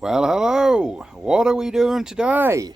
Well, hello. What are we doing today?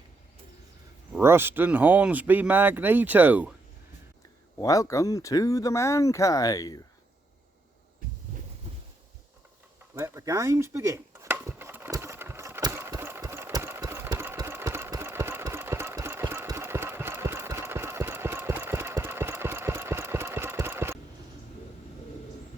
Ruston Hornsby Magneto. Welcome to the man cave. Let the games begin.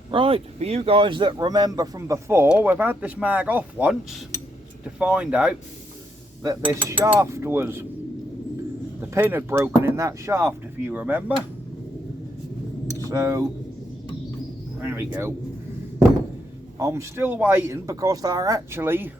Right, for you guys that remember from before, we've had this mag off once to find out that this shaft was, the pin had broken in that shaft, if you remember. So, there we go. I'm still waiting because they're actually,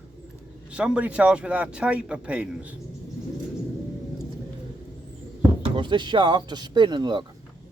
somebody tells me they're taper pins. Because this shaft is spinning, look,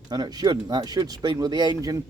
and it shouldn't. That should spin with the engine,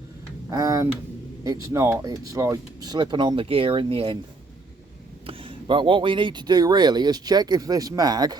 and it's not. It's like slipping on the gear in the end. But what we need to do really is check if this mag,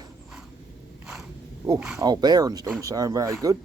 our bearings don't sound very good,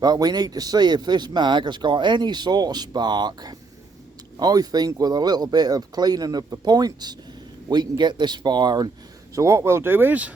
but we need to see if this mag has got any sort of spark. I think with a little bit of cleaning of the points we can get this firing. So what we'll do is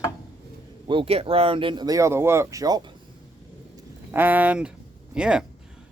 we'll get round into the other workshop and yeah,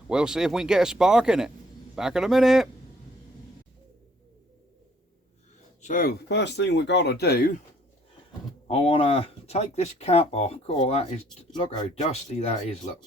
we'll see if we can get a spark in it. Back in a minute. So first thing we've got to do, I want to take this cap off. Oh, that is, look how dusty that is, look.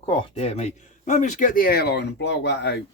God dear me. Let me just get the airline and blow that out.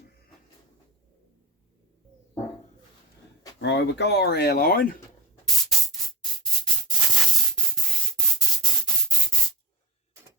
Right, we've got our airline.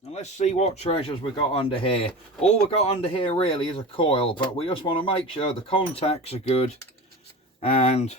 And let's see what treasures we've got under here. All we've got under here really is a coil, but we just want to make sure the contacts are good and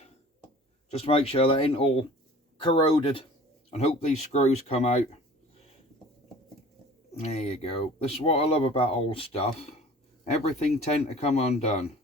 just make sure they ain't all corroded, and hope these screws come out. There you go. This is what I love about old stuff. Everything tends to come undone.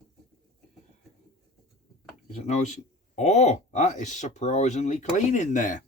Is it nice? Oh, that is surprisingly clean in there.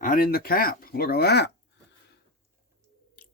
And in the cap. Look at that.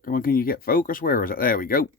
Come on, can you get focus? Where is it? There we go.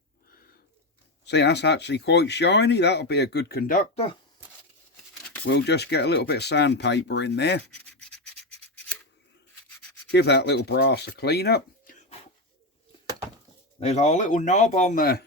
See, that's actually quite shiny. That'll be a good conductor. We'll just get a little bit of sandpaper in there. Give that little brass a clean up. There's our little knob on there.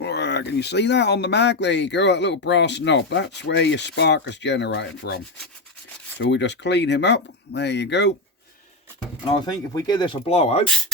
Can you see that on the mag? There you go, that little brass knob. That's where your spark is generated from. So we just clean him up. There you go. And I think if we give this a blowout,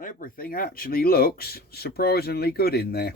everything actually looks surprisingly good in there.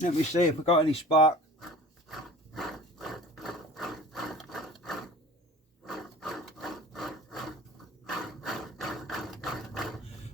Let me see if we've got any spark.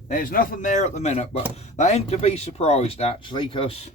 There's nothing there at the minute, but they ain't to be surprised actually, because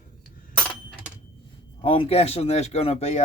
I'm guessing there's going to be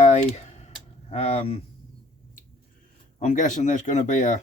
a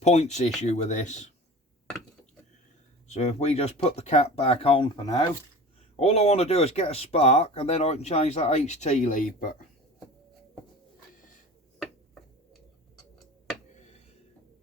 points issue with this. So if we just put the cap back on for now, all I want to do is get a spark and then I can change that HT lead. But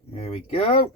there we go.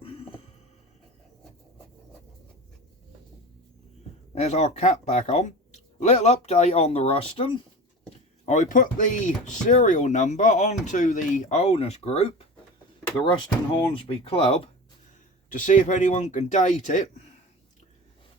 There's our cap back on. Little update on the Ruston. I put the serial number onto the owners group, the Ruston Hornsby Club, to see if anyone can date it.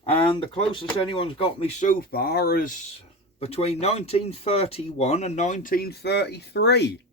And the closest anyone's got me so far is between 1931 and 1933.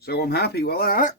So I'm happy with that.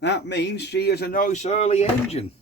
That means she is a nice early engine.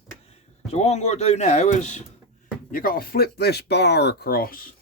So what I'm going to do now is, you've got to flip this bar across.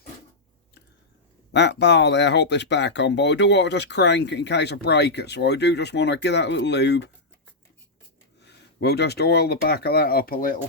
That bar there, hold this back on, but I do want to just crank it in case I break it. So I do just want to give that a little lube. We'll just oil the back of that up a little.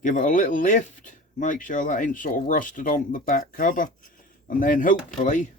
Give it a little lift. Make sure that ain't sort of rusted onto the back cover. And then hopefully...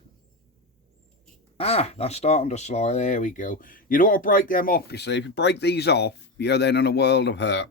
that's starting to slide. There we go. You don't want to break them off, you see. If you break these off, you're then in a world of hurt.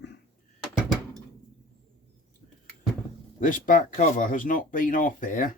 This back cover has not been off here.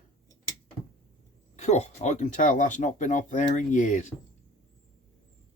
Cool, I can tell that's not been off there in years.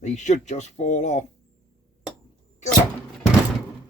These should just fall off. God,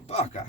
fucker.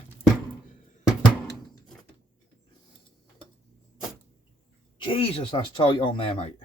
Jesus, that's tight on there, mate.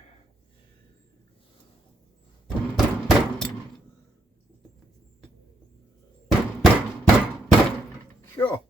Sure.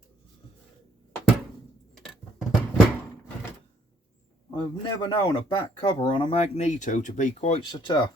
I've never known a back cover on a Magneto to be quite so tough.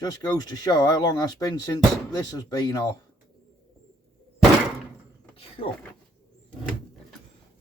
Just goes to show how long it's been since this has been off. Sure.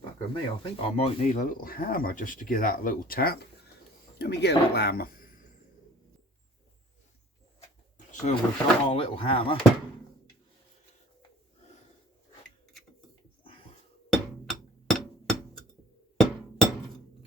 Look at me, I think I might need a little hammer just to give that a little tap. Let me get a little hammer. So we've got our little hammer.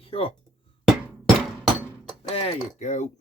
Sure. There you go.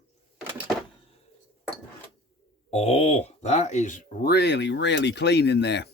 Oh, that is really, really clean in there.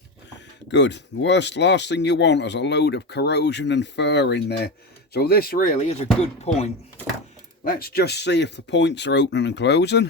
Good. Last thing you want is a load of corrosion and fur in there. So this really is a good point. Let's just see if the points are opening and closing.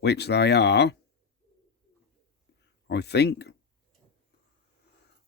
Which they are. I think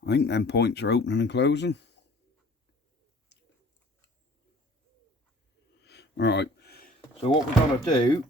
them points are opening and closing. Right. So what we've got to do,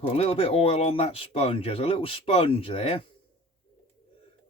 put a little bit of oil on that sponge. There's a little sponge there,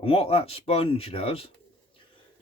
and what that sponge does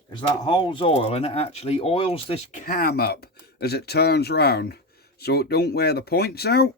is that holds oil, and it actually oils this cam up as it turns round, so it don't wear the points out.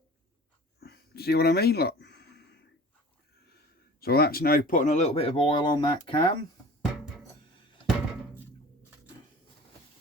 See what I mean? Look. So that's now putting a little bit of oil on that cam.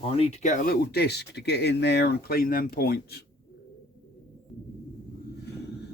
I need to get a little disc to get in there and clean them points.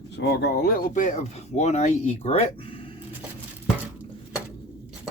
So I've got a little bit of 180 grit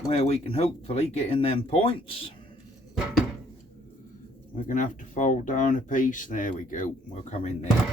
where we can hopefully get in them points. We're going to have to fold down a piece. There we go. We'll come in there.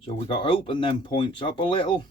So we've got to open them points up a little.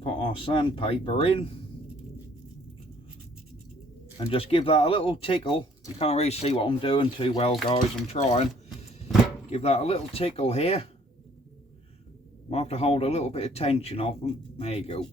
Put our sandpaper in and just give that a little tickle. You can't really see what I'm doing too well, guys. I'm trying. Give that a little tickle here. I'll have to hold a little bit of tension off them. There you go.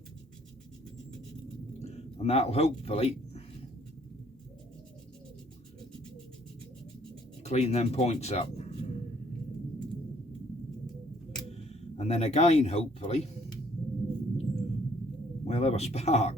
And that'll hopefully clean them points up. And then again, hopefully, we'll have a spark.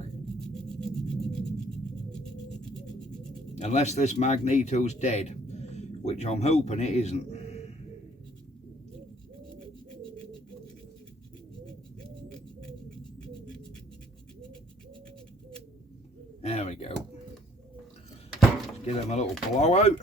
Unless this Magneto's dead, which I'm hoping it isn't. There we go. Let's give them a little blowout.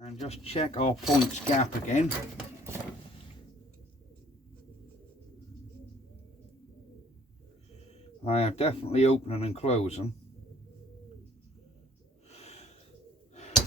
And just check our points gap again. I are definitely opening and closing.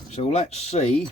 So let's see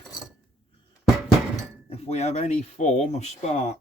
if we have any form of spark.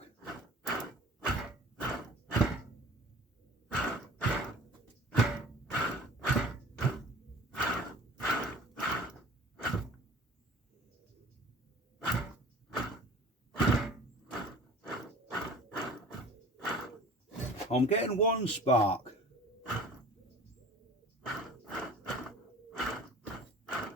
I'm getting one spark.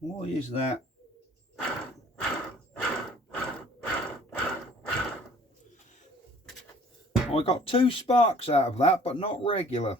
What is that? I got 2 sparks out of that, but not regular.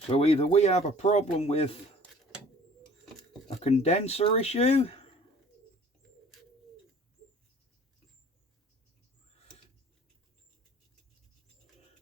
So either we have a problem with a condenser issue,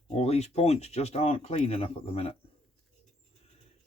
or these points just aren't clean enough at the minute.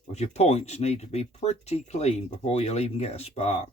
But your points need to be pretty clean before you'll even get a spark.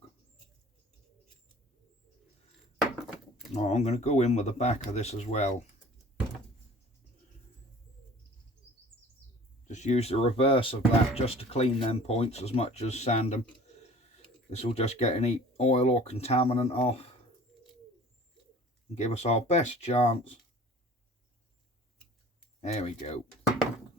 Oh, I'm going to go in with the back of this as well. Just use the reverse of that just to clean them points as much as sand them. This will just get any oil or contaminant off and give us our best chance. There we go.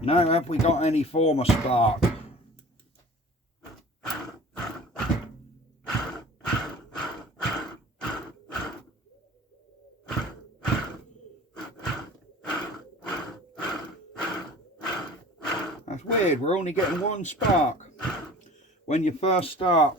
Now, have we got any form of spark? That's weird, we're only getting one spark. When you first start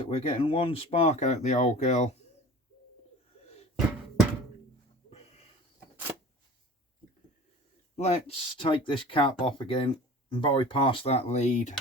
it, we're getting one spark out of the old girl. Let's take this cap off again and bypass that lead.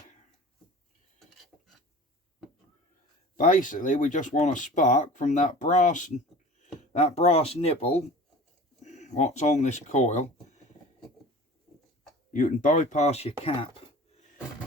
Basically, we just want a spark from that brass nipple, what's on this coil. You can bypass your cap.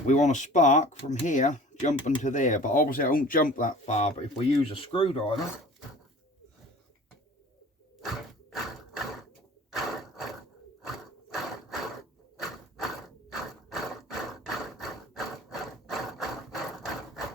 We want a spark from here jumping to there, but obviously I won't jump that far. But if we use a screwdriver,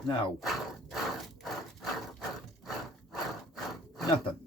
no, nothing.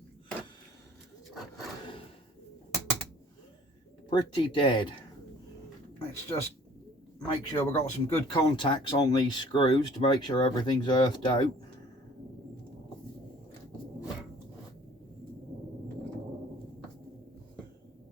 Pretty dead. Let's just make sure we've got some good contacts on these screws to make sure everything's earthed out.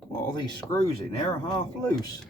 A lot of these screws in there are half loose.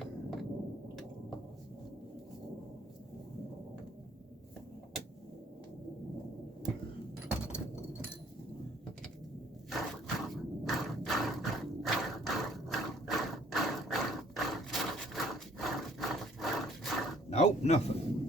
Nope, nothing.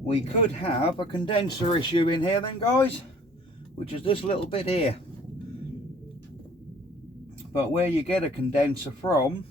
We could have a condenser issue in here then, guys, which is this little bit here. But where you get a condenser from,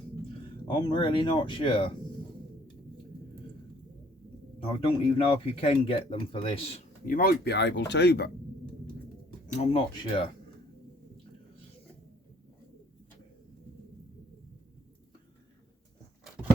I'm really not sure. I don't even know if you can get them for this. You might be able to, but I'm not sure.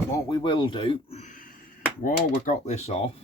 What we will do, while we've got this off,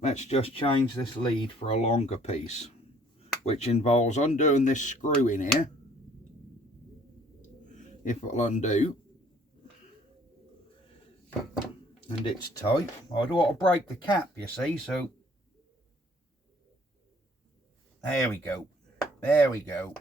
let's just change this lead for a longer piece, which involves undoing this screw in here, if it'll undo, and it's tight. I don't want to break the cap, you see, so there we go, there we go.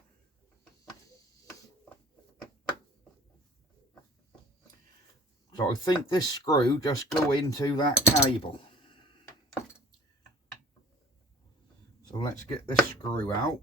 So I think this screw just go into that cable. So let's get this screw out.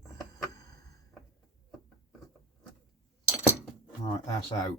Right, that's out.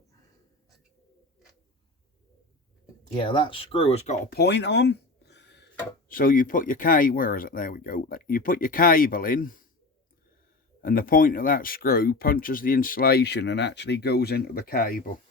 Yeah, that screw has got a point on. So you put your cable, where is it? There we go. You put your cable in, and the point of that screw punches the insulation and actually goes into the cable.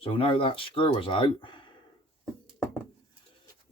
So now that screw is out,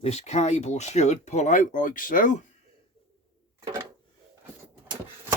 this cable should pull out like so,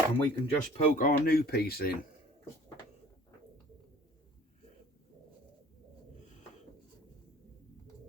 and we can just poke our new piece in.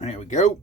There we go.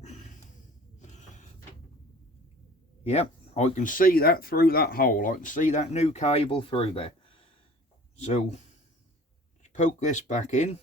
Yep, I can see that through that hole. I can see that new cable through there. So poke this back in.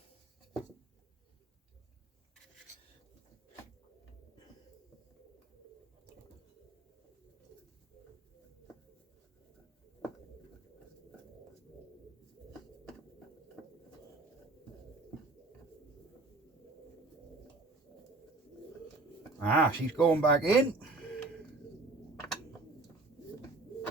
Ah, she's going back in.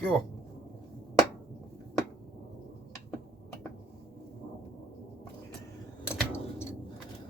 Sure.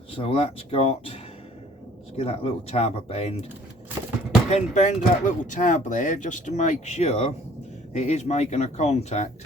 So that's got, let's give that little tab a bend. You can bend that little tab there just to make sure it is making a contact.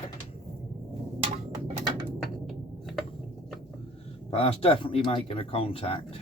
But that's definitely making a contact.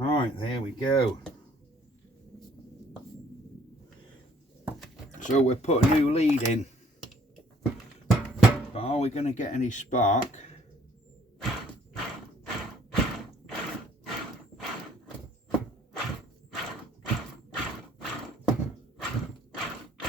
Right, there we go. So we'll put a new lead in. But are we going to get any spark?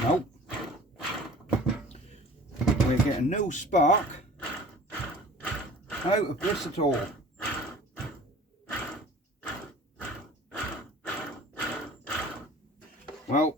Nope. We're getting no spark out of this at all. Well,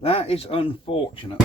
that is unfortunate.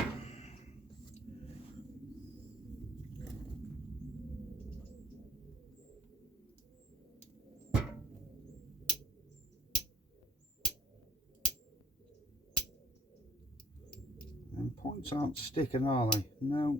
And points aren't sticking, are they? No.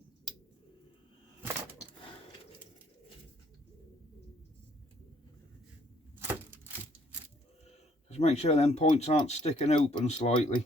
Just make sure them points aren't sticking open slightly.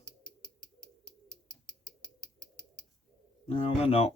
No, they're not.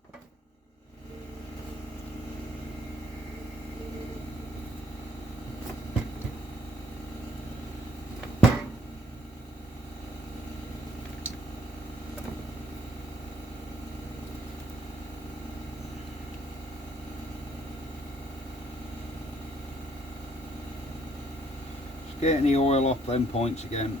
Get any oil off them points again.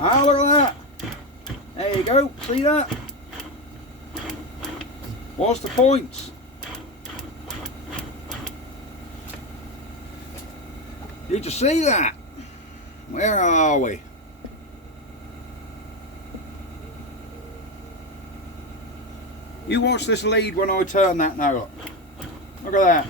Ah, look at that. There you go. See that? What's the points? Did you see that? Where are we? You watch this lead when I turn that now, look. Look at that.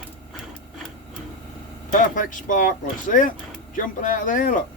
Perfect sparklet, see it? Jumping out of there, look.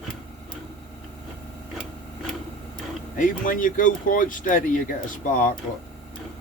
Even when you go quite steady, you get a spark, look.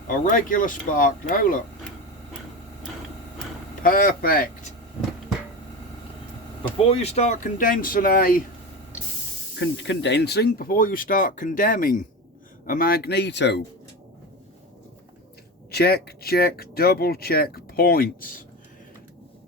A regular spark, now look. Perfect. Before you start condensing before you start condemning a Magneto, check, double check points.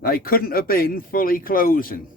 They couldn't have been fully closing,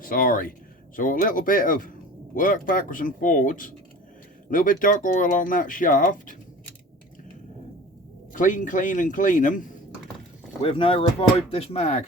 sorry. So a little bit of work backwards and forwards, a little bit duck oil on that shaft, clean them. We've now revived this mag.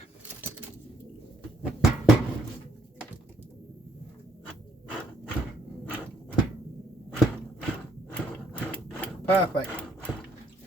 Perfect.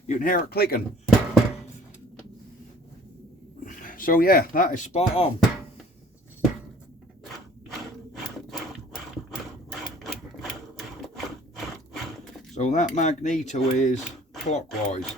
You can hear it clicking. So yeah, that is spot on. So that Magneto is clockwise.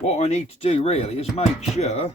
What I need to do really is make sure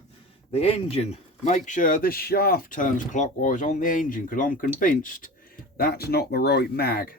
the engine, make sure this shaft turns clockwise on the engine, because I'm convinced that's not the right mag.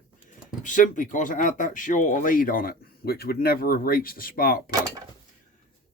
Simply because it had that shorter lead on it, which would never have reached the spark plug.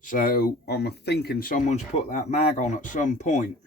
So I'm thinking someone's put that mag on at some point.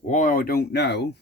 Why, I don't know,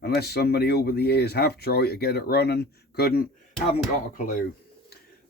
unless somebody over the years have tried to get it running, couldn't, haven't got a clue.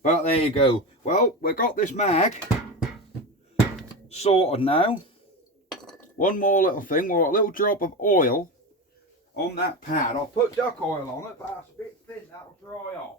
But there you go. Well, we've got this mag sorted now. One more little thing, we've got a little drop of oil on that pad. I'll put duck oil on it, but that's a bit thin, that'll dry off.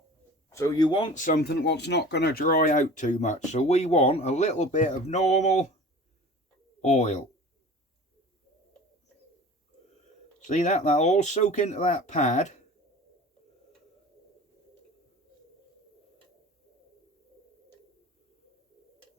So you want something that's not going to dry out too much. So we want a little bit of normal oil. See that? That'll all soak into that pad.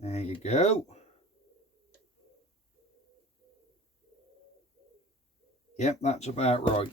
There you go. Yep, that's about right.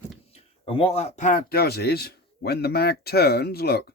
And what that pad does is, when the mag turns, look,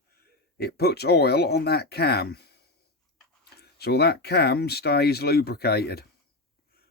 it puts oil on that cam. So that cam stays lubricated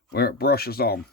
where it brushes on.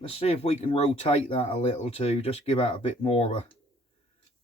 Let's see if we can rotate that a little too, just give out a bit more of a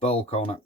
bulk on it.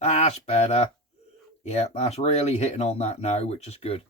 That's better. Yeah, that's really hitting on that now, which is good.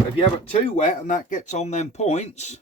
If you have it too wet and that gets on them points,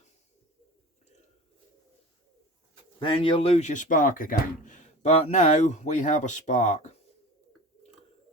then you'll lose your spark again. But now we have a spark.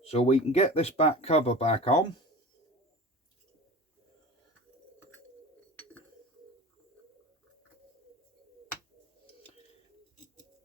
So we can get this back cover back on.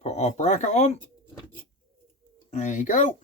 Put our bracket on. There you go.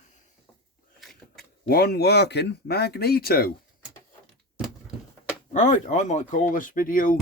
One working Magneto. Right, I might call this video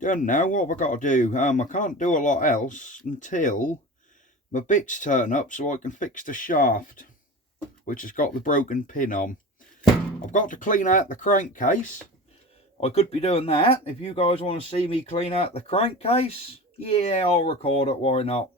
done now. What have I got to do? I can't do a lot else until my bits turn up so I can fix the shaft, which has got the broken pin on. I've got to clean out the crankcase. I could be doing that. If you guys want to see me clean out the crankcase, yeah, I'll record it, why not?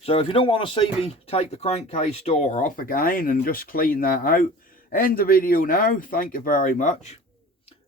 So if you don't want to see me take the crankcase door off again and just clean that out, end the video now. Thank you very much.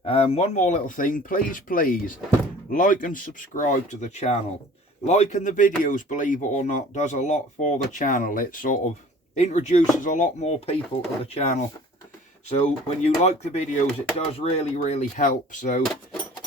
One more little thing, please like and subscribe to the channel. Liking the videos, believe it or not, does a lot for the channel. It sort of introduces a lot more people to the channel. So when you like the videos, it does really help. So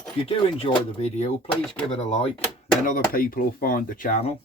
if you do enjoy the video, please give it a like, then other people will find the channel,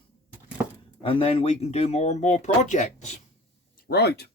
and then we can do more and more projects. Right,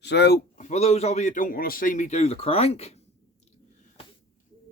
so for those of you who don't want to see me do the crank,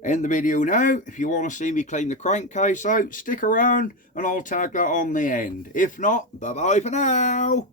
end the video now. If you want to see me clean the crankcase out, stick around and I'll tag that on the end. If not, bye bye for now.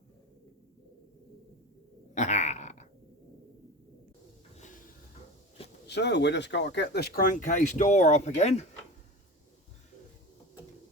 So we just got to get this crankcase door up again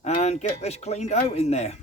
and get this cleaned out in there.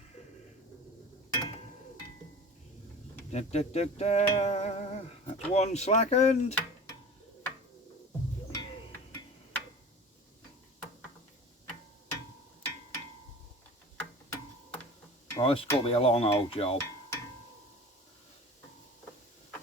That's one slackened. Oh, this has got to be a long old job.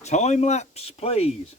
Time lapse, please.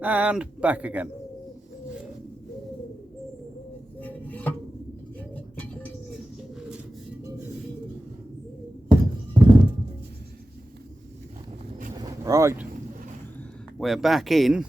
And back again. Right, we're back in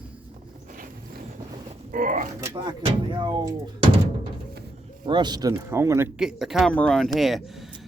the back of the old Ruston. I'm going to get the camera around here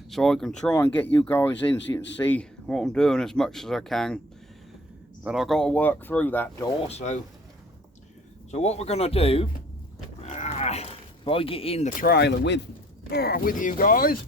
so I can try and get you guys in so you can see what I'm doing as much as I can. But I've got to work through that door, so what we're going to do, if I get in the trailer with you guys,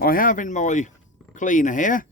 I have in my cleaner here,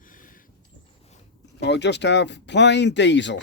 I just have plain diesel,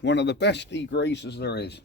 one of the best degreasers there is,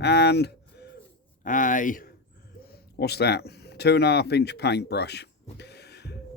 and a, what's that, 2.5 inch paintbrush.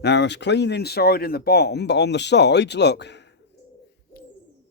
Now it's clean inside in the bottom, but on the sides, look,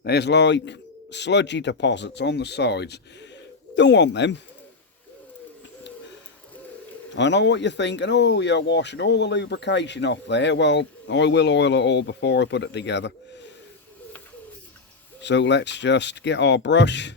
there's like sludgy deposits on the sides. Don't want them. I know what you're thinking, oh, you're washing all the lubrication off there. Well, I will oil it all before I put it together. So let's just get our brush,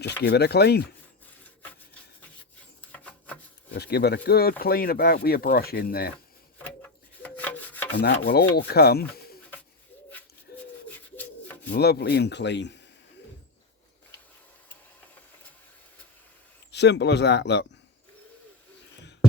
just give it a clean. Just give it a good clean about with your brush in there. And that will all come lovely and clean. Simple as that, look.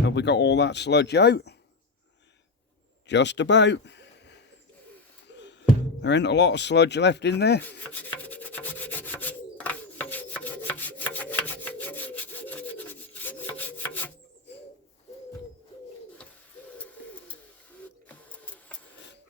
Have we got all that sludge out? Just about. There ain't a lot of sludge left in there.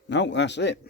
No, that's it.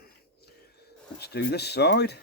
Let's do this side.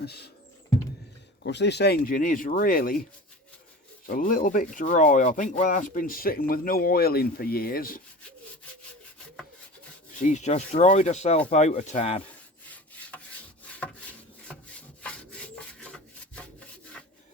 Of course, this engine is really, it's a little bit dry. I think where that's been sitting with no oil in for years, she's just dried herself out a tad.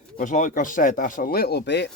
Because like I said, that's a little bit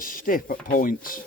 stiff at points.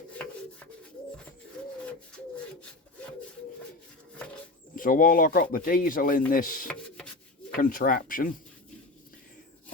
So while I've got the diesel in this contraption,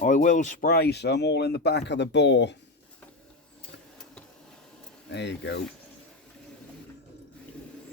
I will spray some all in the back of the bore. There you go.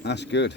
That's good.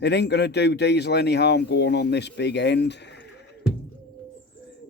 It ain't going to do diesel any harm going on this big end.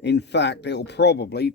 In fact, it'll probably,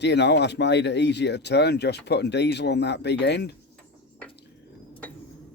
you know, that's made it easier to turn, just putting diesel on that big end.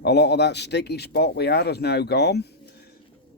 A lot of that sticky spot we had has now gone.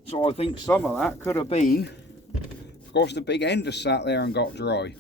So I think some of that could have been, of course, the big end just sat there and got dry.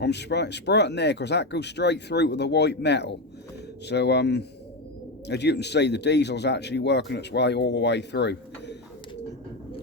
I'm spraying there because that goes straight through with the white metal. So as you can see, the diesel's actually working its way all the way through.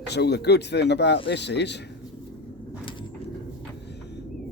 So the good thing about this is,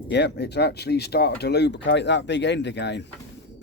yep, it's actually started to lubricate that big end again.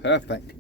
Perfect.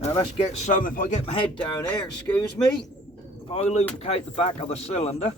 Now let's get some, if I get my head down here, excuse me, if I lubricate the back of the cylinder.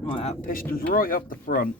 Right, that piston's right up the front.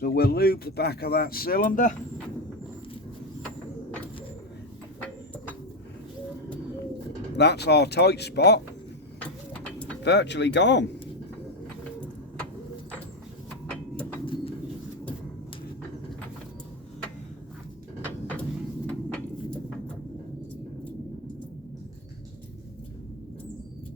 So we'll lube the back of that cylinder. That's our tight spot, virtually gone.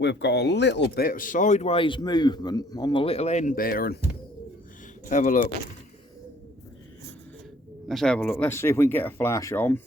We've got a little bit of sideways movement on the little end bearing. Let's have a look. Let's have a look. Let's see if we can get a flash on.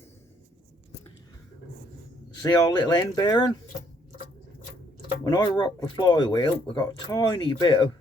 See our little end bearing? When I rock the flywheel, we've got a tiny bit of,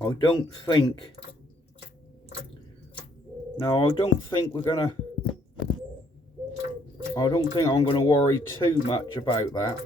I don't think I'm going to worry too much about that.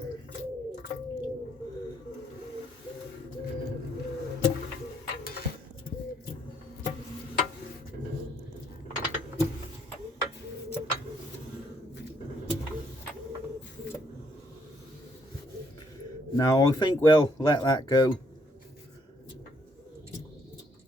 Now I think we'll let that go.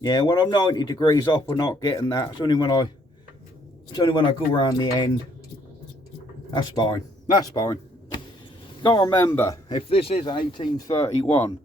Yeah, when I'm 90 degrees off, we're not getting that. It's only when I go around the end. That's fine. That's fine. Got to remember, if this is 1831,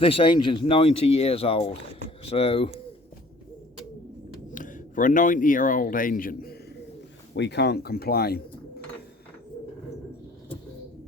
this engine's 90 years old. So for a 90-year-old engine, we can't complain.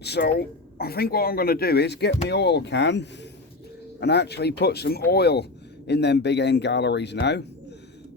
So I think what I'm going to do is get my oil can and actually put some oil in them big end galleries now.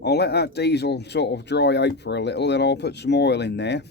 I'll let that diesel sort of dry out for a little, then I'll put some oil in there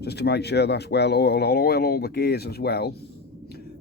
just to make sure that's well oiled. I'll oil all the gears as well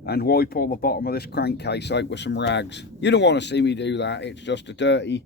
and wipe all the bottom of this crankcase out with some rags. You don't want to see me do that. It's just a dirty,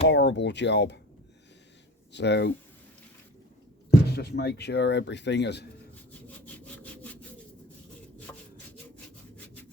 horrible job. So let's just make sure everything is,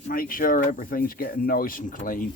make sure everything's getting nice and clean.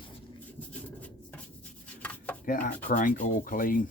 Get that crank all clean.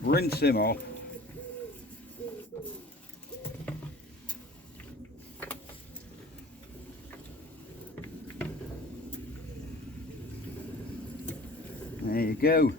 Rinse him off. There you go.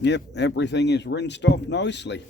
Yep, everything is rinsed off nicely.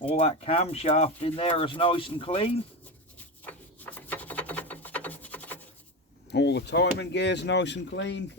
All that camshaft in there is nice and clean. All the timing gear's nice and clean.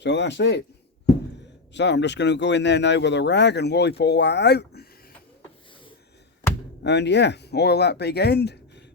So that's it. So I'm just going to go in there now with a rag and wipe all that out. And yeah, oil that big end,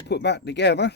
put that together,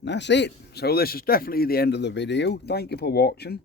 and that's it. So this is definitely the end of the video. Thank you for watching.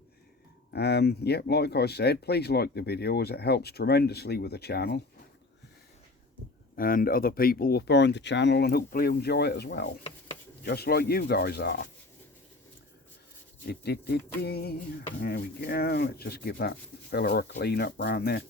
Yep, like I said, please like the video as it helps tremendously with the channel. and other people will find the channel and hopefully enjoy it as well, just like you guys are. There we go. Let's just give that fella a clean up around there.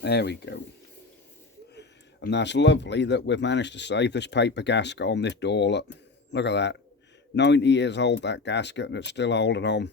There we go. And that's lovely that we've managed to save this paper gasket on this door. Look at that. 90 years old, that gasket, and it's still holding on.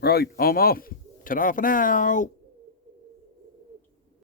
Right, I'm off. Ta-da for now.